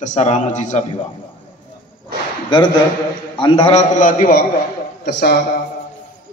तसा रामजीचा भिवा, गर्द अंधारातला दिवा तसा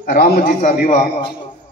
रामजीचा भिवा,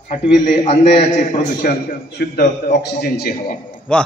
हटविले अन्यायाचे प्रदूषण शुद्ध ऑक्सिजनची हवा. वाह.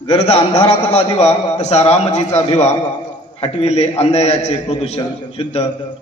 गर्द अंधारातला दिवा तसा रामजीचा भिवा, हटविले अन्यायाचे प्रदूषण शुद्ध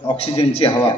ऑक्सिजनची हवा.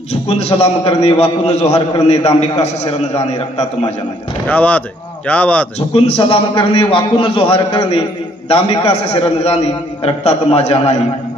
झुकून सलाम करणे, वाकून जोहार करणे, दांभिका शरण जाणे रक्तात माझ्या नाही. क्या बात है, क्या बात है. झुकून सलाम करणे, वाकून जोहार करणे, दांभिका शरण जाणे रक्तात माझ्या नाही.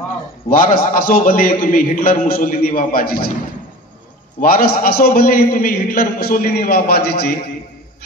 वारस असो भले तुम्ही हिटलर मुसोलिनी वा बाजीचे, वारस असो भले तुम्ही हिटलर मुसोलिनी वा बाजीचे,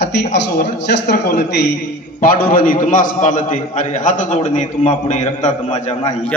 हाती असो शस्त्र कोणतेही, पाडुरणी तुम्हास पालते, अरे हात जोडणे तुम्हा पुढे रक्तात माझ्या नाही.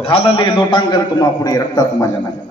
घालले लोटांगण तुम्हा पुढे रक्तात माझ्या नाही.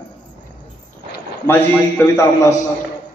माझी कविता आपणास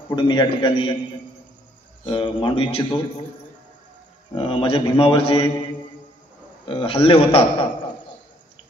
पुढे मी या ठिकाणी मांडू इच्छितो. माझ्या भीमावर जे हल्ले होतात,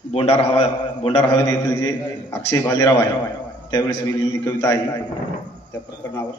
बोंडार हवेली येथील जे अक्षय भालेराव आहे, त्यावेळेस मी लिहिलेली कविता आहे. त्या प्रकरणावर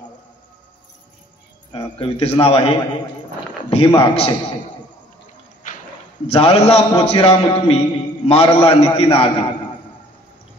कवितेचं नाव आहे भीम अक्षय. जाळला पोचिराम तुम्ही, मारला नितीन आगे.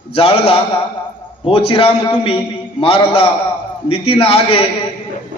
जाळला पोचिराम तुम्ही, मारला नितीन आगे.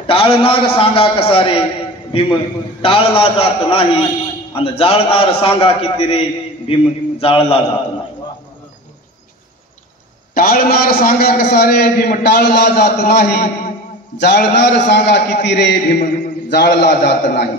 टाळणार सांगा कसा रे भीम टाळला जात नाही, आणि जाळणार सांगा किती रे भीम जाळला जात नाही. टाळणार सांगा कसा रे भीम टाळला जात नाही, जाळणार सांगा किती रे भीम जाळला जात नाही.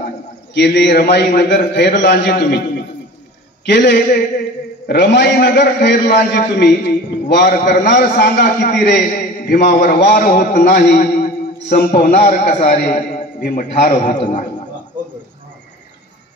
केले रमाई नगर खैर लांजी तुम्ही, केले रमाई नगर खैर लांजी तुम्ही. वार करणार सांगा किती रे भीमावर वार होत नाही, संपवणार कसा रे भीम ठार होत नाही.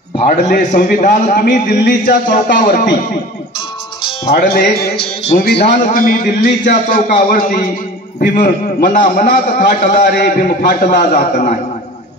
फाडले संविधान तुम्ही दिल्लीच्या चौकावरती, फाडले संविधान तुम्ही दिल्लीच्या चौकावरती. भीम मना मनात थाटला रे भीम फाटला जात नाही.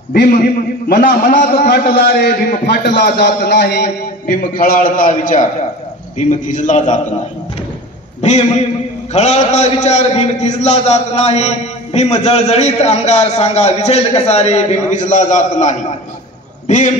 भीम मना मनात थाटला रे भीम फाटला जात नाही. भीम खळाळता विचार भीम थिजला जात नाही. भीम खळाळता विचार भीम थिजला जात नाही. भीम जळजळीत अंगार सांगा विझेल कसा रे भीम विझला जात नाही. भीम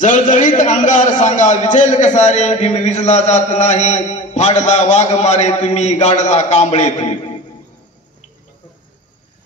जळजळीत अंगार सांगा विझेल कसा रे भीम विझला जात नाही. फाडला वाघ मारे तुम्ही, गाडला कांबळे तुम्ही.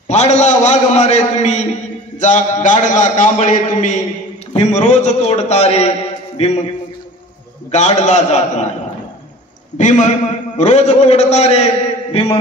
फाडला वाघ मारे तुम्ही, गाडला कांबळे तुम्ही. भीम रोज तोडता रे भीम गाडला जात नाही. भीम रोज तोडता रे भीम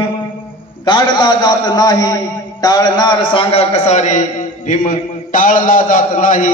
गाडला जात नाही. टाळणार सांगा कसा रे भीम टाळला जात नाही,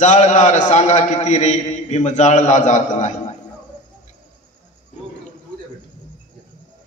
जाळणार सांगा किती रे भीम जाळला जात नाही.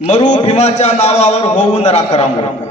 मरू भीमाच्या नावावर होऊन राख रांगोळी,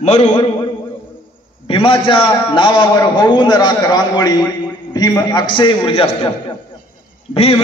मरू भीमाच्या नावावर होऊन राख रांगोळी. भीम अक्षय ऊर्जा स्त्रोत, भीम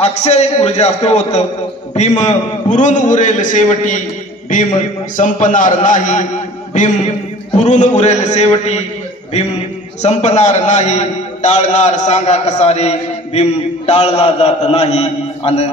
अक्षय ऊर्जा स्त्रोत. भीम पुरून उरेल शेवटी, भीम संपणार नाही. भीम पुरून उरेल शेवटी, भीम संपणार नाही. टाळणार सांगा कसा रे भीम टाळला जात नाही, आणि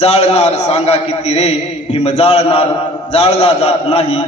जाळणार सांगा किती रे भीम जाळला जात नाही.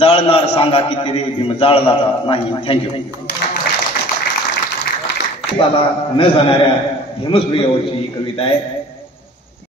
जाळणार सांगा किती रे भीम जाळला जात नाही. थँक्यू. न जाणाऱ्या भीमस्प्रियावरची ही कविता आहे.